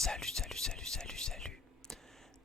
Salut.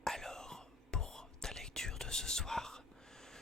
Alors, pour ta lecture de ce soir,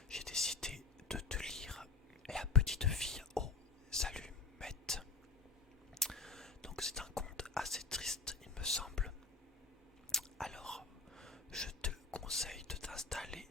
j'ai décidé de te lire La petite fille aux allumettes. Donc c'est un conte assez triste, il me semble. Alors, je te conseille de t'installer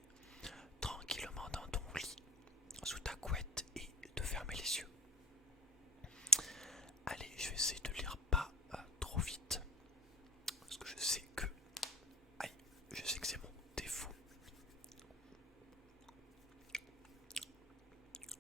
tranquillement dans ton lit, sous ta couette et de fermer les yeux. Allez, je vais essayer de lire pas trop vite. Parce que je sais que c'est mon défaut.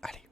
Allez.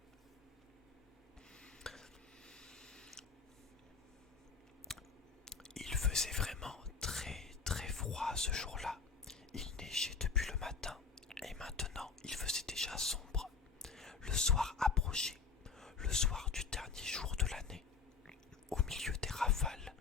Il faisait vraiment très froid ce jour-là. Il neigeait depuis le matin et maintenant il faisait déjà sombre. Le soir approchait, le soir du dernier jour de l'année. Au milieu des rafales,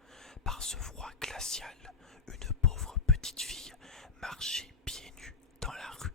par ce froid glacial, une pauvre petite fille marchait pieds nus dans la rue.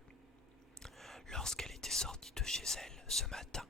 Lorsqu'elle était sortie de chez elle ce matin,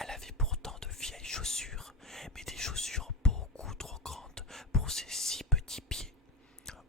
elle avait pourtant de vieilles chaussures, mais des chaussures beaucoup trop grandes pour ses si petits pieds.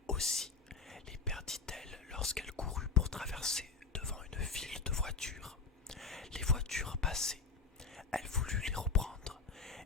Aussi les perdit-elle lorsqu'elle courut pour traverser devant une file de voitures. Les voitures passaient. Elle voulut les reprendre,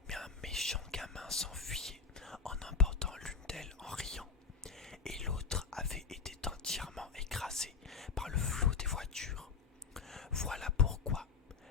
mais un méchant gamin s'enfuyait en emportant l'une d'elles en riant, et l'autre avait été entièrement écrasée par le flot des voitures. Voilà pourquoi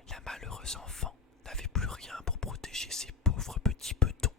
la malheureuse enfant n'avait plus rien pour protéger ses pauvres petits petons.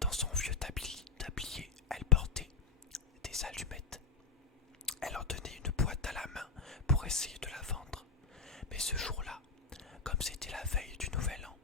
Dans son vieux tablier, elle portait des allumettes. Elle en tenait une boîte à la main pour essayer de la vendre. Mais ce jour-là, comme c'était la veille du nouvel an,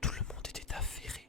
tout le monde était affairé,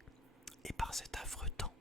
et par cet affreux temps,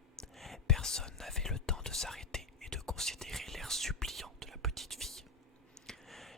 personne n'avait le temps de s'arrêter et de considérer l'air suppliant de la petite fille.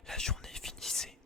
La journée finissait,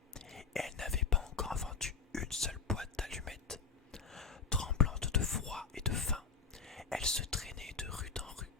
et elle n'avait pas encore vendu une seule boîte d'allumettes. Tremblante de froid et de faim, elle se traînait de rue en rue.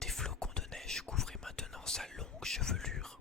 Des flocons de neige couvraient maintenant sa longue chevelure.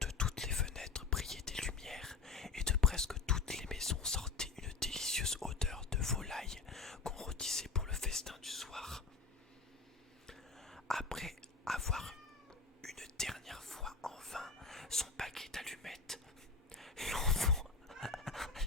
De toutes les fenêtres brillaient des lumières, et de presque toutes les maisons sortait une délicieuse odeur de volaille qu'on rôtissait pour le festin du soir. Après avoir une dernière fois en vain son paquet d'allumettes, l'enfant...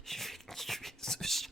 Je vais tuer ce chien.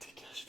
Dégage,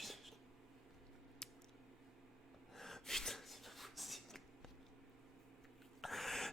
putain, c'est pas possible.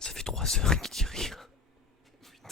Ça fait 3 heures qu'il dit rien. Putain.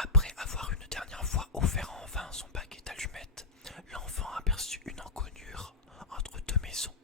Après avoir une dernière fois offert en vain son paquet d'allumettes, l'enfant aperçut une encoignure entre deux maisons.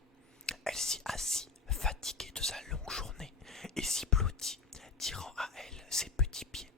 Elle s'y assit, fatiguée de sa longue journée, et s'y blottit, tirant à elle ses petits pieds.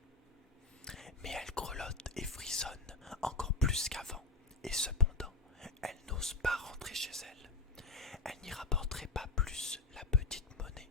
Mais elle grelotte et frissonne encore plus qu'avant, et cependant, elle n'ose pas rentrer chez elle. Elle n'y rapporterait pas plus la petite monnaie,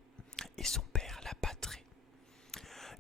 et son père la battrait.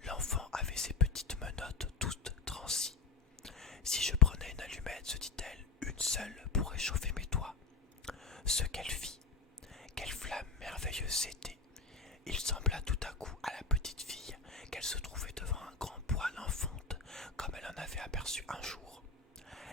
L'enfant avait ses petites menottes toutes transies. Si je prenais une allumette, se dit-elle, une seule pour réchauffer mes doigts. Ce qu'elle fit, quelle flamme merveilleuse c'était. Il sembla tout à coup à la petite fille qu'elle se trouvait devant un grand poêle en fonte, comme elle en avait aperçu un jour.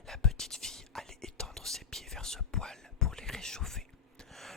La petite fille allait étendre ses pieds vers ce poêle pour les réchauffer,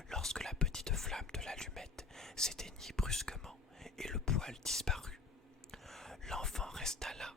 lorsque la petite flamme de l'allumette s'éteignit brusquement et le poêle disparut. L'enfant resta là,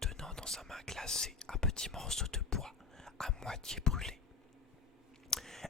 tenant dans sa main glacée un petit morceau de bois à moitié brûlé.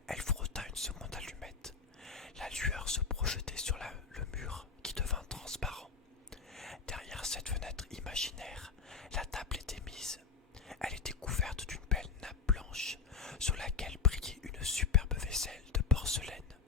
Elle frotta une seconde allumette. La lueur se projetait sur le mur qui devint transparent. Derrière cette fenêtre imaginaire, la table était mise. Elle était couverte d'une belle nappe blanche sur laquelle brillait une superbe vaisselle de porcelaine.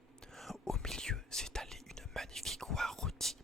Au milieu s'étalait une magnifique oie rôtie,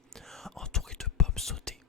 entourée de pommes sautées.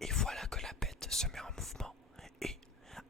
Et voilà que la bête se met en mouvement et,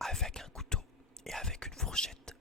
avec un couteau et avec une fourchette,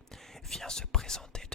vient se présenter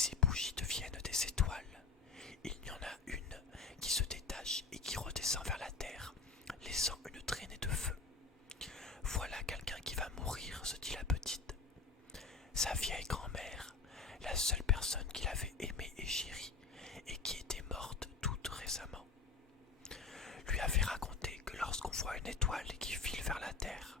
étoile qui file vers la terre.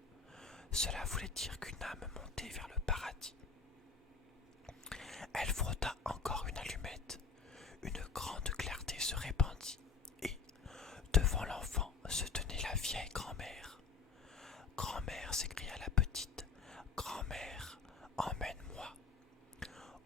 Cela voulait dire qu'une âme montait vers le paradis. Elle frotta encore une allumette. Une grande clarté se répandit et, devant l'enfant, se tenait la vieille grand-mère. Grand-mère, s'écria la petite, grand-mère, emmène-moi.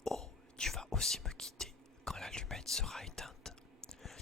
Oh, tu vas aussi me quitter quand l'allumette sera éteinte.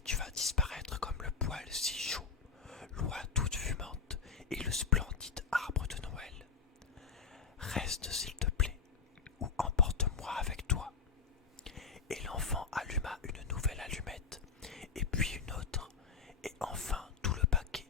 Tu vas disparaître comme le poêle si chaud, l'oie toute fumante et le splendide arbre de Noël. Reste s'il te plaît, ou emporte-moi avec toi. Et l'enfant alluma une nouvelle allumette, et puis une autre, et enfin tout le paquet,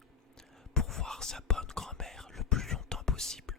pour voir sa bonne grand-mère le plus longtemps possible.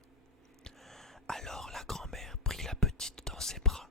Alors la grand-mère prit la petite dans ses bras,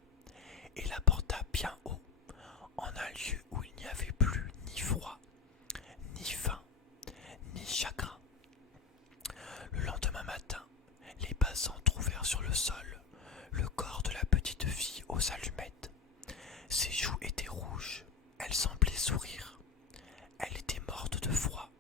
et la porta bien haut, en un lieu où il n'y avait plus ni froid, ni faim, ni chagrin. Le lendemain matin, les passants trouvèrent sur le sol le corps de la petite fille aux allumettes. Ses joues étaient rouges, elle semblait sourire. Elle était morte de froid,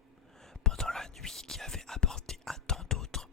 pendant la nuit qui avait apporté à tant d'autres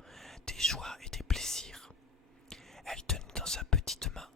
des joies et des plaisirs. Elle tenait dans sa petite main,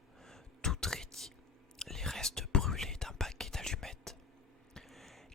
toute raidie, les restes brûlés d'un paquet d'allumettes.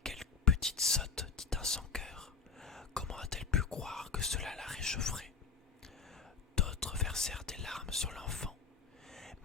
Quelle petite sotte, dit un sans-cœur. Comment a-t-elle pu croire que cela la réchaufferait? D'autres versèrent des larmes sur l'enfant,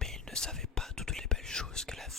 mais ils ne savaient pas toutes les belles choses qu'elle avait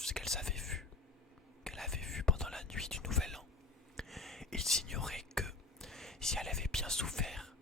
vues pendant la nuit du Nouvel An. Ils ignoraient que, si elle avait bien souffert,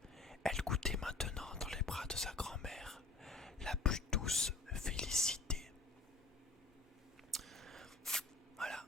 elle goûtait maintenant dans les bras de sa grand-mère la plus douce félicité. Voilà.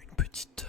Une petite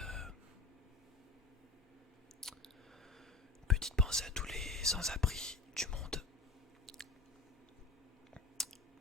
pensée à tous les sans-abri du monde.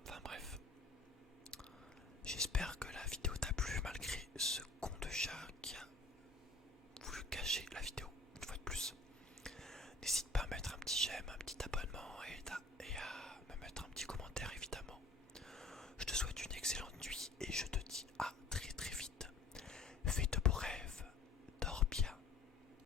Enfin bref. J'espère que la vidéo t'a plu malgré ce